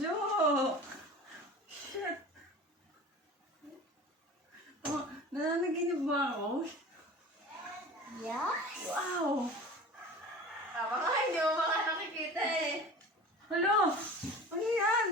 Jo! Shit! Oh, nananaginip ba ako? Yes? Wow! Tama nga, hindi mo mga nakikita eh. Hello! Ano yan?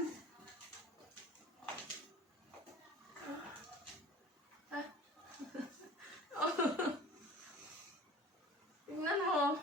Tingnan mo.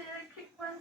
Electric fan.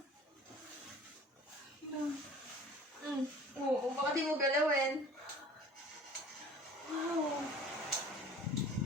Oo, baka di mo galawin. Wow!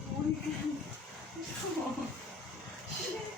Oh my God! Shit!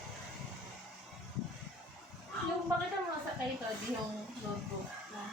Yung bakit mo sa kay Toddy yung notebook mo?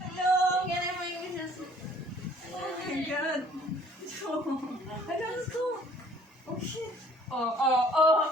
Hello! Ganyan mo yung isa. Oh my God! Jo! Hello, let's go! Oh shit! Oh!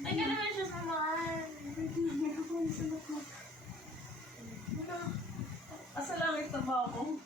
Ay, ganyan mo yung shoes mo, mahal. Asa langit na ba ako?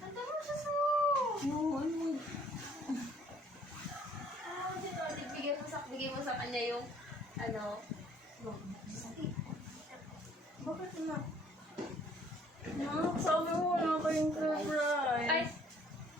Ganda mo yung shoes mo! No, ano? Si Toddy, bigay mo sa kanya yung, ano, Bakit na? Sabi mo wala kayong surprise.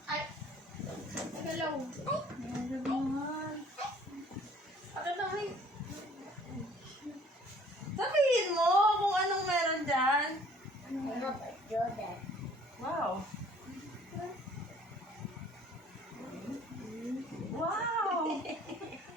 Ay! Hello! Ang gagawin. Ano naman? Sabihin mo kung anong meron dyan. Wow! Wow!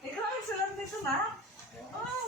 Ikaw ang salat nito na? Wow!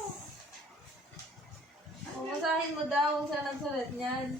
Pumasahin mo daw kung saan ang sulat niyan.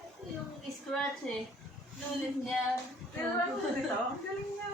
Ito yung scratch eh. Nulit niya. Pero ano dito? Ang galing na.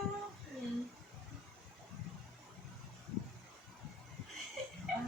Ang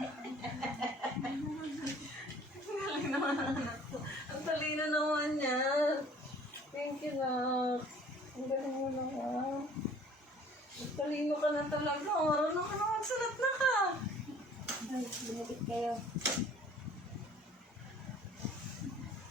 galing naman ang anak ko. Ang talino naman niya. Thank you, Nak. Ang galing mo naman. Ang talino ka na talaga. Marunong ka na magsalat na ka. Ay, lumapit kayo.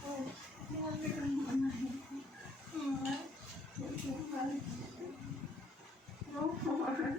Oh, grabe ka naman. No more.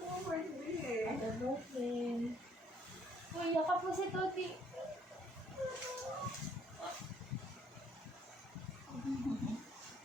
No more day. Adabukin. Uy, yakap mo si Toti.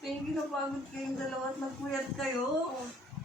Thank you, napagod kayong dalawa at nagpuyat kayo.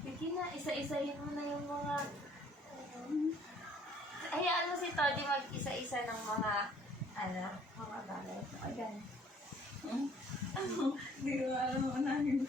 Sige na, isa-isahin mo na yung mga... Hayaan mo si Toddy mag-isa-isa ng mga mga bagay. Ayan. Ano? Hindi ko alam mo na yung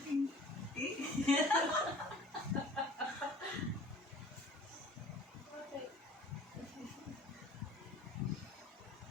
Okay.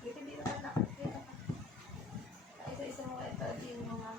Dito dito anak. Dito. Isa-isa mo kay Toddy yung mga...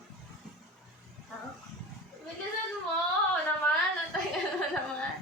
Bilisan mo naman! Antayin mo naman.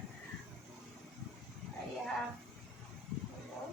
Ayan. Hello?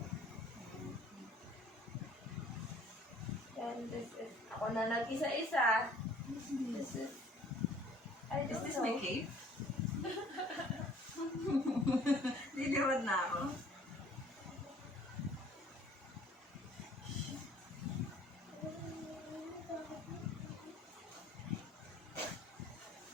And this is... Ako na nag-isa-isa. This is... I Is don't this know. my cave? Liliwad na ako.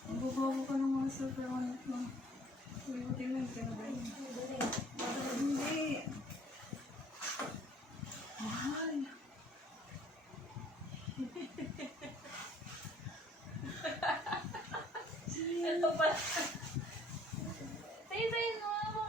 Ang babago ka ng mga super honest mo. Libutin mo yung tinagay. Hindi. Mahal. Ito pa. Tayo-tayo mo.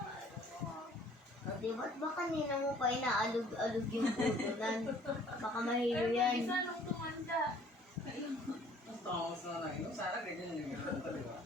O, di ba't ba kanina mo pa inaalog-alog yung putulan? Baka mahilo Pero yan. isa nung tumanda. Ang tawag sa lang yun. Sana ganyan yung gano'n ka, di ba?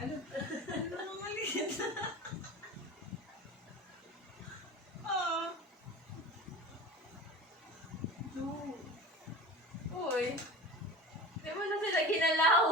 Ano? Ano ang maliit? Ah. Dude. Uy. Di mo na sila ginalaw.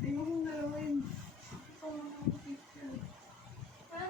Di mo kong galawin. Ha?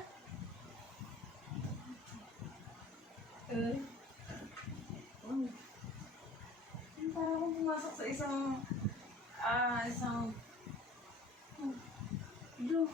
Parang akong pumasok sa isang... Do.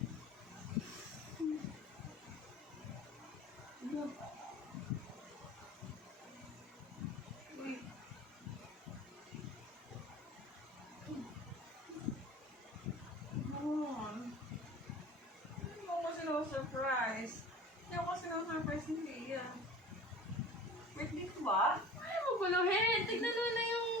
Ginano na yung...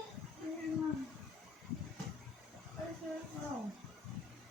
Wow.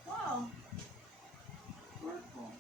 Wow. Purple.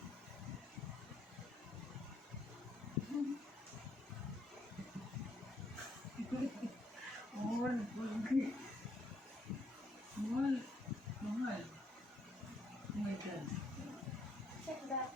Mahal. Mahal. Mahal. Oh my God. Check that.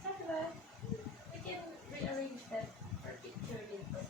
Check that. We can rearrange that for picture dito.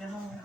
Dalawa.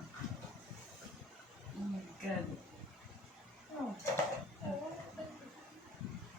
Oh my God. Oh.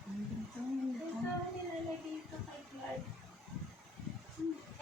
Dito nilalagay ito kay Clark.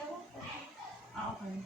Ewan ko. Ah, okay.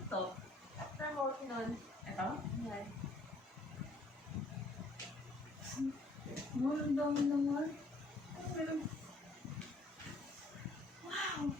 Ito. Remote nun. Ito? Yan. Mahal, ang dami naman. Ano meron? Wow.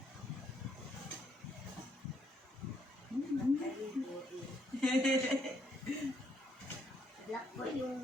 Black po yung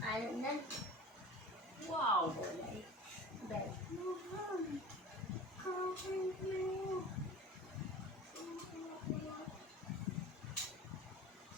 ano na. Wow. Bell. Mahal. Kakaiba yun.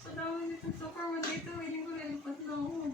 Sa dami nito Superman dito, hindi ko nalipat na ako.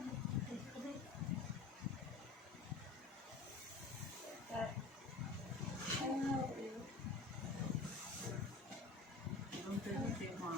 Ang tema.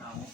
Tama.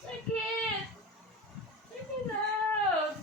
Check it! Check it out!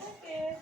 Check it!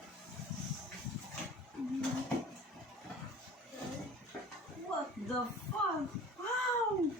What the fuck? Wow!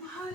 Mahal.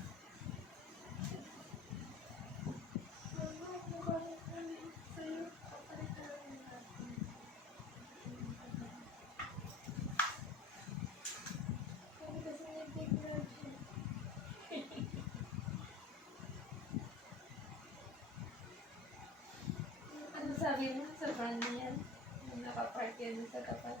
Ano sabi mo sa brand na yan? Yung nakapark yan sa tapat.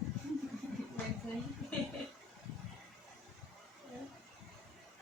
Website.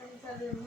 Ano sabi mo?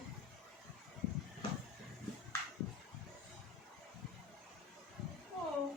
Oh.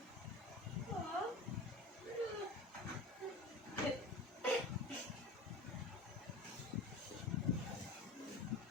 Oh.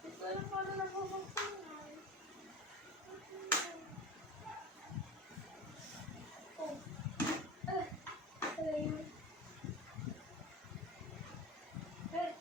Ito lang pala nagpapagpunan. Oh. Ayun. Eh.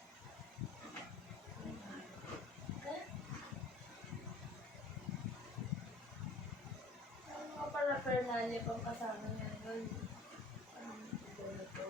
Ano ka pala Fernanya pang kasama niya nun? Ito na to.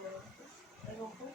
Ewan ko.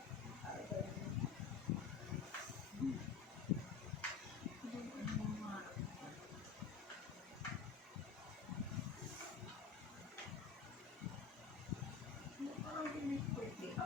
Ganun. Parang pinipwede ka.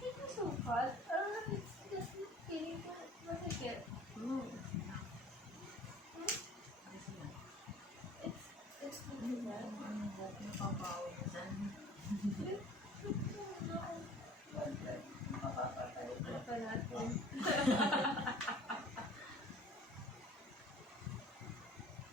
It's so hot. It's just feeling ko masikip. It's really bad. Ano ba? Napapawi na saan? Makakapalik pa natin.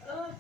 Oh.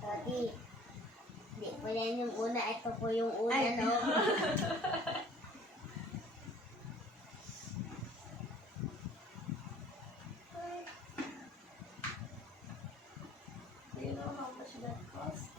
Daddy, hindi po yan yung una. Ito po yung una, Ay. no? Do you know how much that cost?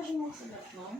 ba siya magsalat, no?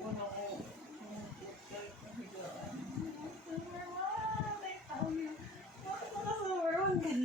Wala ko. Bakit naka-summer ka din?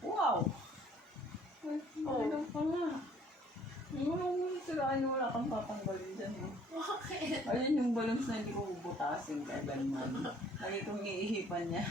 Wow! Ano pa nga? Wala kang tatanggalin dyan. Bakit? Ayun yung balons na hindi ko bubutasin kailanman. Lagi kong iihipan niya.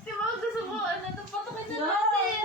Di ba gusto mo, patukin na natin.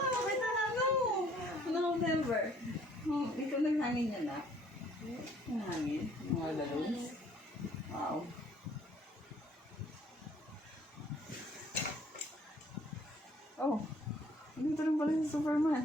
Patukin na natin. November. Ikaw naghangin niya na. Ang hangin. Yung mga balons. Wow. Oh. Dito rin pala si Superman.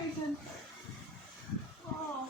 Ay, dyan. Oo.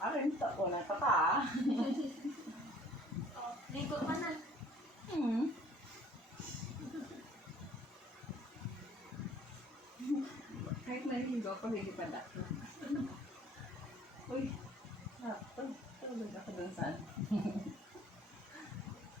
Akin to. Wala pa ka. Oh, ligo ka na. Kahit naligo ako, lilipad ako. Uy. Sakto. Tulog ako dun saan.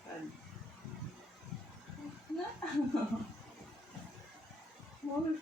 Saan? Na? Uy.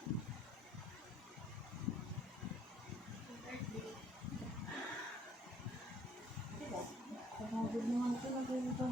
Kapagod naman ko na ganito.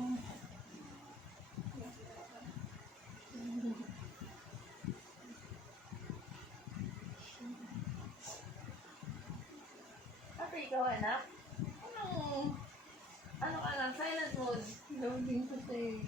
Ate, ikaw anak? Ano ka lang? Silent mode. Loading kasi.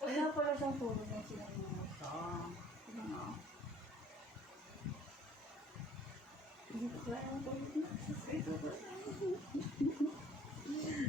Wala pala siyang tulog na silang mga song. Diba nga? Hindi ko kaya ang tulog na.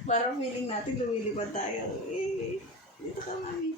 Parang feeling natin lumilipad tayo. Eh, dito ka, mami.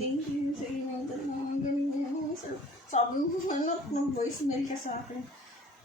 Thank you sa inyo. Ang galing niya. Sabi mo, ano, ng voicemail ka sa akin.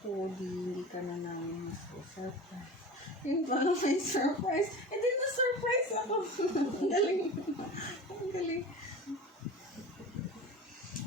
Cody, hindi ka na namin surprise. Yung pala may surprise. Eh, di na surprise ako. Ang galing. Ang galing.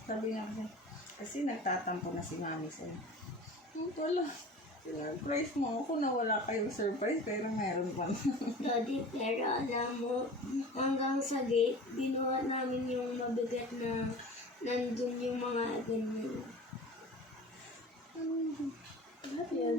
Sabi nga kasi nagtatampo na si mami sa'yo. Yung pala, surprise mo ako na wala kayong surprise, pero meron pa. Daddy, pero alam mo, hanggang sa gate, binuhat namin yung mabigat na nandun yung mga ganyan. Lahat yan.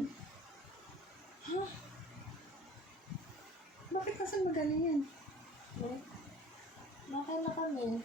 Ha? Bakit kasi magaling yan? Bakit na kami?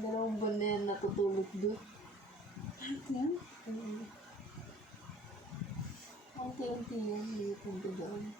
Dalawang buwan na yan natutulog doon. Lahat yan? Unti-unti yan, hindi punto doon.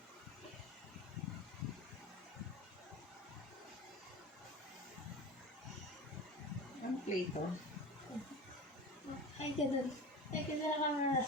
Ang plate oh. Ay ka doon. Ay ka doon camera.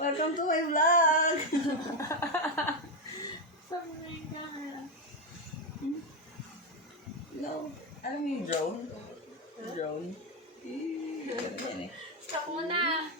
Welcome to my vlog! Saan na yung camera? No. Alam mo yung drone? Drone. Yan eh. Stop muna!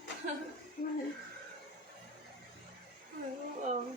Oo.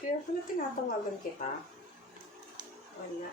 Kaya pala tinatawagan kita. Wala.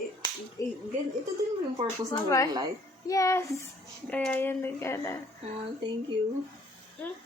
Ito din mo yung purpose ng ring light. Yes! Kaya yan nagkala. Oh, thank you.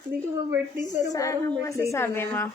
Hindi ko ba birthday, pero parang birthday masasabi ko mo? na.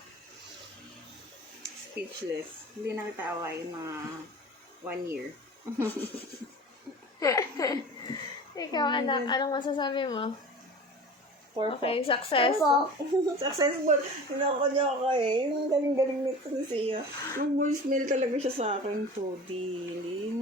Speechless. Hindi na kita awayin mga 1 year. Ikaw anak, anong masasabi mo? Perfect. Okay, success. Successful. Hinako niya ako eh. Ang galing-galing nito ni Sia. Mag-voicemail talaga siya sa akin. Tudi, hindi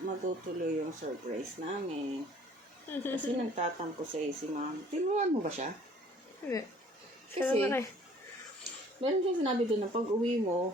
matutuloy yung surprise namin. Kasi nagtatampo sa si ma'am. Tinuruan mo ba siya? Hindi. Kasi, meron siyang sinabi doon na pag uwi mo,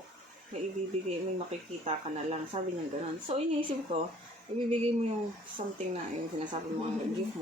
may ibibigay, may makikita ka na lang. Sabi niya gano'n. So, iniisip ko, ibibigay mo yung something na yung sinasabi mo, gift mo.